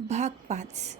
भाग 5.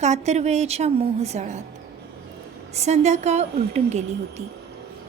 कातरवेळेच्या मोहजाळात. संध्याकाळ उलटून गेली होती.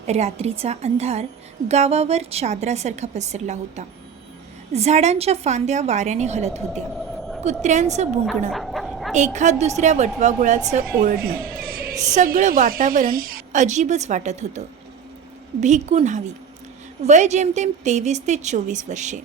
रात्रीचा अंधार गावावर चादरासारखा पसरला होता. झाडांच्या फांद्या वाऱ्याने हलत होत्या. कुत्र्यांचं भुंकणं, एखाद दुसऱ्या वटवाघुळाचं ओरडणं, सगळं वातावरण अजीबच वाटत होतं. भिकू न्हावी. वय जेमतेम 23 ते 24 वर्षे.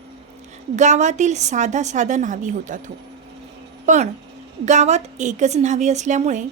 गावातील साधा साधा न्हावी होता तो. पण गावात एकच न्हावी असल्यामुळे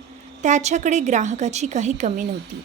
त्याच्याकडे ग्राहकाची काही कमी नव्हती.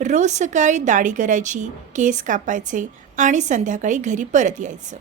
रोज सकाळी दाढी करायची, केस कापायचे आणि संध्याकाळी घरी परत यायचं.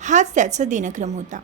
हाच त्याचा दिनक्रम होता.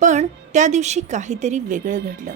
पण त्या दिवशी काहीतरी वेगळं घडलं.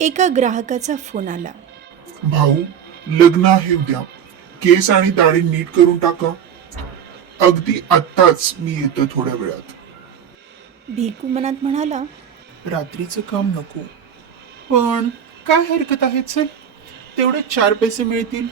एका ग्राहकाचा फोन आला. भाऊ, लग्न आहे उद्या. केस आणि दाढी नीट करून टाका. अगदी आत्ताच मी येतो थोड्या वेळात. भिकू मनात म्हणाला, रात्रीचं काम नको, पण काय हरकत आहे, चल, तेवढे 4 पैसे मिळतील.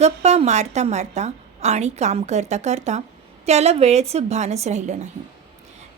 गप्पा मारता मारता आणि काम करता करता त्याला वेळेचं भानच राहिलं नाही.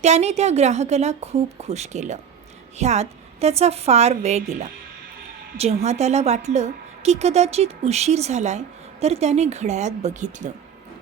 त्याने त्या ग्राहकाला खूप खुश केलं. ह्यात त्याचा फार वेळ गेला. जेव्हा त्याला वाटलं की कदाचित उशीर झालाय, तर त्याने घड्याळात बघितलं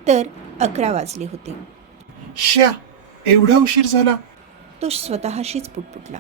तर 11 वाजले होते. श्या, एवढा उशीर झाला. तो स्वतःशीच पुटपुटला.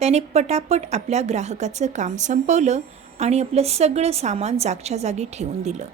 त्याने पटापट आपल्या ग्राहकाचं काम संपवलं आणि आपलं सगळं सामान जागच्या जागी ठेवून दिलं.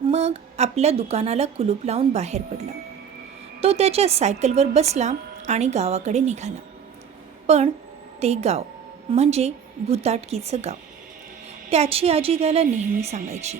मग आपल्या दुकानाला कुलूप लावून बाहेर पडला. तो त्याच्या सायकलवर बसला आणि गावाकडे निघाला. पण ते गाव म्हणजे भुताटकीचं गाव. त्याची आजी त्याला नेहमी सांगायची,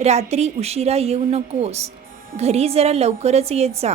रात्री उशिरा येऊ नकोस, घरी जरा लवकरच येत जा.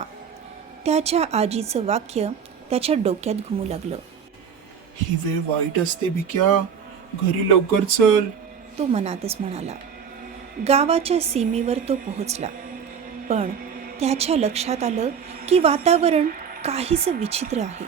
त्याच्या आजीचं वाक्य त्याच्या डोक्यात घुमू लागलं. ही वेळ वाईट असते भिक्या, घरी लवकर चल. तो मनातच म्हणाला. गावाच्या सीमेवर तो पोहोचला. पण त्याच्या लक्षात आलं की वातावरण काहीच विचित्र आहे.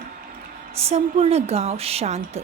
संपूर्ण गाव शांत.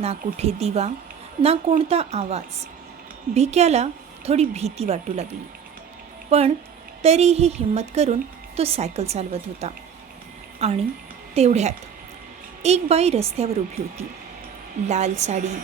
ना कुठे दिवा, ना कोणता आवाज. भिक्याला थोडी भीती वाटू लागली. पण तरीही हिम्मत करून तो सायकल चालवत होता. आणि तेवढ्यात एक बाई रस्त्यावर उभी होती. लाल साडी,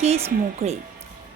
केस मोकळे,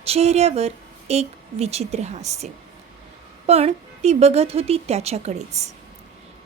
चेहऱ्यावर एक विचित्र हास्य. पण ती बघत होती त्याच्याकडेच.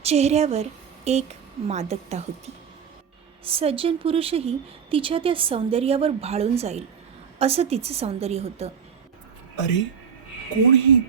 चेहऱ्यावर एक मादकता होती. सज्जन पुरुषही तिच्या त्या सौंदर्यावर भाळून जाईल असं तिचं सौंदर्य होतं. अरे, कोण ही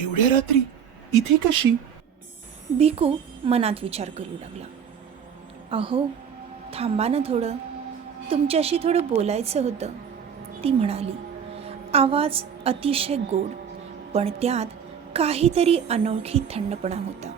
एवढ्या रात्री इथे कशी? भिकू मनात विचार करू लागला. अहो, थांबा ना थोडं, तुमच्याशी थोडं बोलायचं होतं, ती म्हणाली. आवाज अतिशय गोड, पण त्यात काहीतरी अनोळखी थंडपणा होता.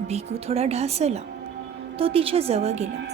भिकू थोडा ढासळला. तो तिच्या जवळ गेला.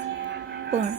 पण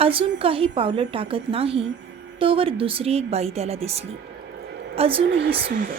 अजून काही पावलं टाकत नाही तोवर दुसरी एक बाई त्याला दिसली. अजूनही सुंदर,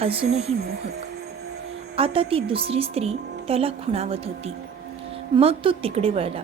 अजूनही मोहक. आता ती दुसरी स्त्री त्याला खुणावत होती. मग तो तिकडे वळला,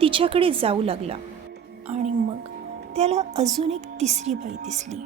तिच्याकडे जाऊ लागला. आणि मग त्याला अजून एक तिसरी बाई दिसली.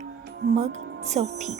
मग चौथी.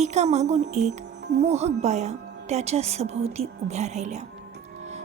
एकामागून एक मोहक बाया त्याच्या सभोवती उभ्या राहिल्या.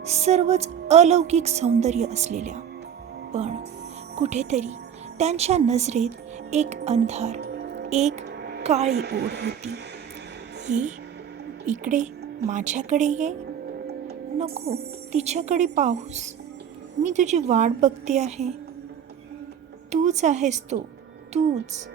सर्वच अलौकिक सौंदर्य असलेल्या. पण कुठेतरी त्यांच्या नजरेत एक अंधार, एक काळी ओढ होती. ये इकडे, माझ्याकडे ये. नको, तिच्याकडे पाहूस, मी तुझी वाट बघते आहे. तूच आहेस तो, तूच.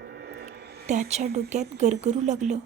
त्याच्या डोक्यात गरगरू लागलं.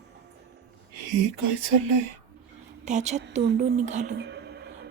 हे काय चाललंय? त्याच्या तोंडून निघालं.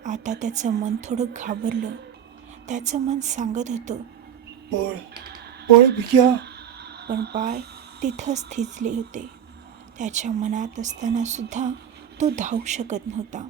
आता त्याचं मन थोडं घाबरलं. त्याचं मन सांगत होतं, पळ, पळ भिक्या. पण पाय तिथंच थिजले होते. त्याच्या मनात असताना सुद्धा तो धावू शकत नव्हता.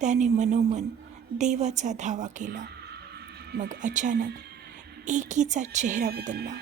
त्याने मनोमन देवाचा धावा केला. मग अचानक एकीचा चेहरा बदलला.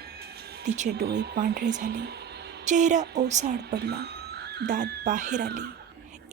तिचे डोळे पांढरे झाले, चेहरा ओसाड पडला, दात बाहेर आले.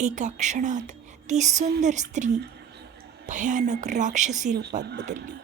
एका क्षणात ती सुंदर स्त्री भयानक राक्षसी रूपात बदलली.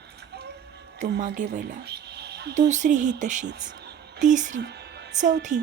तो मागे वळला. दुसरीही तशीच, तिसरी, चौथी.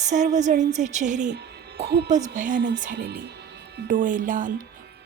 सर्वजणींचे चेहरे खूपच भयानक झालेले. डोळे लाल,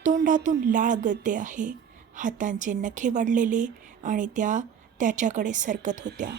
तोंडातून लाळ गळते आहे, हातांचे नखे वाढलेले आणि त्या त्याच्याकडे सरकत होत्या.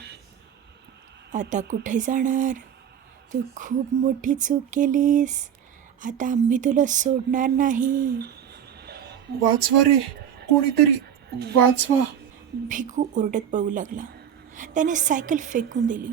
आता कुठे जाणार? तू खूप मोठी चूक केलीस. आता आम्ही तुला सोडणार नाही. वाचवा रे, कोणीतरी वाचवा. भिकू ओरडत पळू लागला. त्याने सायकल फेकून दिली.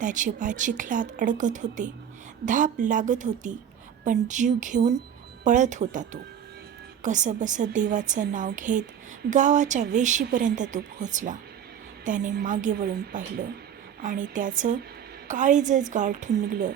त्याचे पाय चिखलात अडकत होते. धाप लागत होती, पण जीव घेऊन पळत होता तो. कसंबसं देवाचं नाव घेत गावाच्या वेशीपर्यंत तो पोहोचला. त्याने मागे वळून पाहिलं आणि त्याचं काळीजच गारठून निघालं.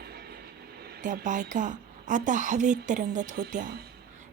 त्या बायका आता हवेत तरंगत होत्या.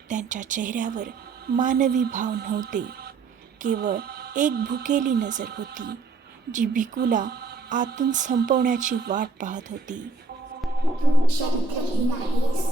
त्यांच्या चेहऱ्यावर मानवी भाव नव्हते, केवळ एक भुकेली नजर होती, जी भिकूला आतून संपवण्याची वाट पाहत होती. तू चरित्रहीन आहेस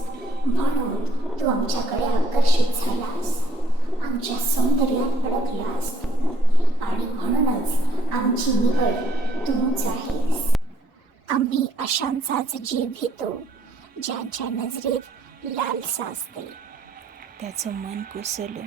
म्हणून तू आमच्याकडे आकर्षित झालास, आमच्या सौंदर्यात अडकलास आणि म्हणूनच आमची निवड तूच आहेस. आम्ही अशांचाच जीव घेतो ज्यांच्या नजरेत लालसा असते. त्याचं मन कोसळलं.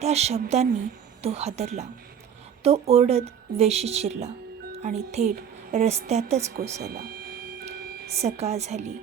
त्या शब्दांनी तो हादरला. तो ओरडत वेशीत शिरला आणि थेट रस्त्यातच कोसळला. सकाळ झाली.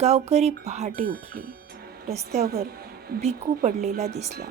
गावकरी पहाटे उठले. रस्त्यावर भिकू पडलेला दिसला.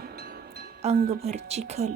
अंगभर चिखल,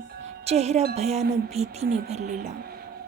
चेहरा भयानक भीतीने भरलेला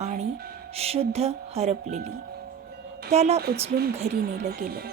आणि शुद्ध हरपलेली. त्याला उचलून घरी नेलं गेलं.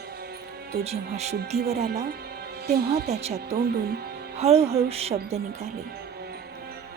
तो जेव्हा शुद्धीवर आला तेव्हा त्याच्या तोंडून हळूहळू शब्द निघाले.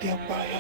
त्या बाया,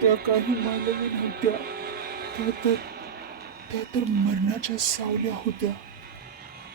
त्या काही मानवी नव्हत्या, त्या तर मरणाच्या सावल्या होत्या.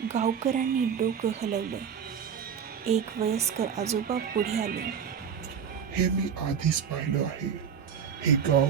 गावकऱ्यांनी डोकं हलवलं. एक वयस्कर आजोबा पुढे आले. हे मी आधीच पाहिलं आहे. हे गाव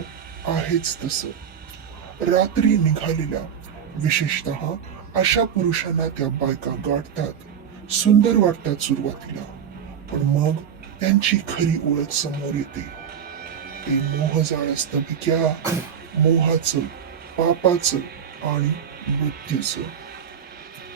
आहेच तसं. रात्री निघालेल्या, विशेषतः अशा पुरुषांना त्या बायका गाठतात. सुंदर वाटतात सुरुवातीला, पण मग त्यांची खरी ओळख समोर येते. ते मोहजाळ असतं भिक्या. मोहाचं, पापाचं आणि मृत्यूचं.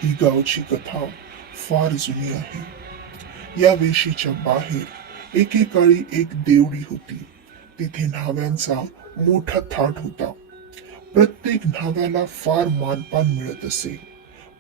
ही गावची कथा फार जुनी आहे. या वेशीच्या बाहेर एकेकाळी एक देवडी होती. तिथे न्हाव्यांचा मोठा थाट होता. प्रत्येक न्हाव्याला फार मानपान मिळत असे,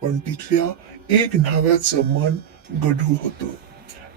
पण तिथल्या एक न्हाव्याचं मन गढूळ होतं.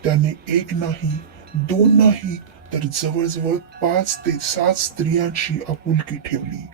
त्याने एक नाही, दोन नाही, तर जवळजवळ 5 ते 7 स्त्रियांशी आपुलकी ठेवली.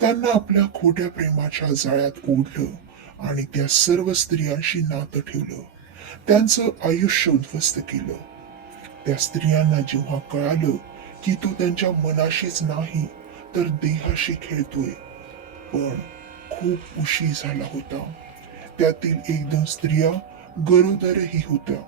त्यांना आपल्या खोट्या प्रेमाच्या जाळ्यात ओढलं आणि त्या सर्व स्त्रियांशी नातं ठेवलं. त्यांचं आयुष्य उद्ध्वस्त केलं. त्या स्त्रियांना जेव्हा कळालं की तो त्यांच्या मनाशीच नाही तर देहाशी खेळतोय, पण खूप उशीर झाला होता. त्यातील 1-2 स्त्रिया गरोदरही होत्या.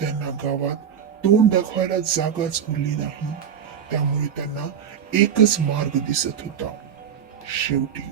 त्यांना गावात तोंड दाखवायला जागाच उरली नाही. त्यामुळे त्यांना एकच मार्ग दिसत होता. शेवटी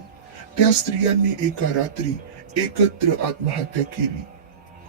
त्या स्त्रियांनी एका रात्री एकत्र आत्महत्या केली.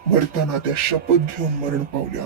मरताना त्या शपथ घेऊन मरण पावल्या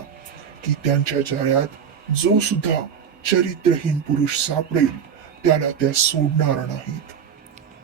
की त्यांच्या जाळ्यात जो सुद्धा चरित्रहीन पुरुष सापडेल त्याला त्या सोडणार नाहीत.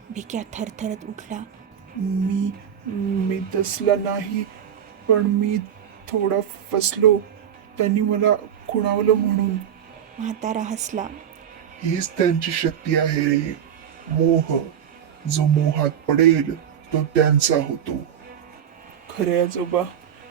भिक्या थरथरत उठला. मी तसला नाही, पण मी थोडा फसलो. त्यांनी मला खुणावलं म्हणून. म्हातारा हसला. हीच त्यांची शक्ती आहे रे. मोह. जो मोहात पडेल तो त्यांचा होतो. खरे आजोबा,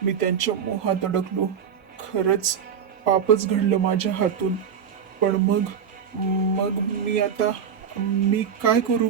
मी त्यांच्या मोहात अडकलो. खरंच पापच घडलं माझ्या हातून. पण मग मग मी काय करू?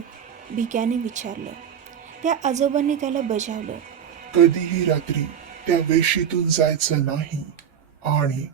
भिक्याने विचारलं. त्या आजोबांनी त्याला बजावलं. कधीही रात्री त्या वेशीतून जायचं नाही आणि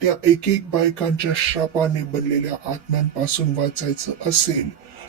त्या एक एक बायकांच्या शापाने बनलेल्या आत्म्यांपासून वाचायचं असेल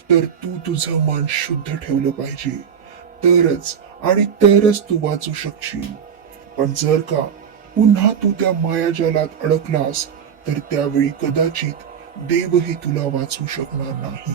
तर तू तुझं मन शुद्ध ठेवलं पाहिजे. तरच तू वाचू शकशील. पण जर का पुन्हा तू त्या मायाजालात अडकलास तर त्यावेळी कदाचित देवही तुला वाचू शकणार नाही.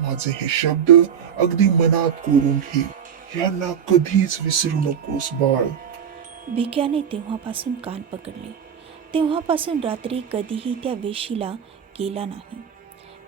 माझे हे शब्द अगदी मनात कोरून घे. यांना कधीच विसरू नकोस बाळ. भिक्याने तेव्हापासून कान पकडले. तेव्हापासून रात्री कधीही त्या वेशीला गेला नाही.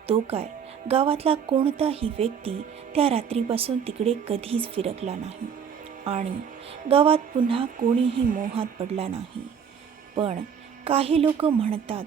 तो काय, गावातला कोणताही व्यक्ती त्या रात्रीपासून तिकडे कधीच फिरकला नाही आणि गावात पुन्हा कोणीही मोहात पडला नाही. पण काही लोक म्हणतात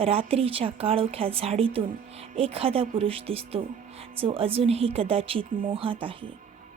रात्रीच्या काळोख्या झाडीतून एखादा पुरुष दिसतो जो अजूनही कदाचित मोहात आहे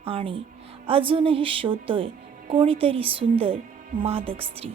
आणि अजूनही शोधतोय कोणीतरी सुंदर मादक स्त्री.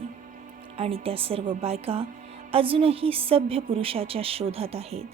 आणि त्या सर्व बायका अजूनही सभ्य पुरुषाच्या शोधात आहेत,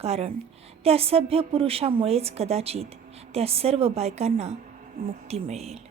कारण त्या सभ्य पुरुषामुळेच कदाचित त्या सर्व बायकांना मुक्ती मिळेल.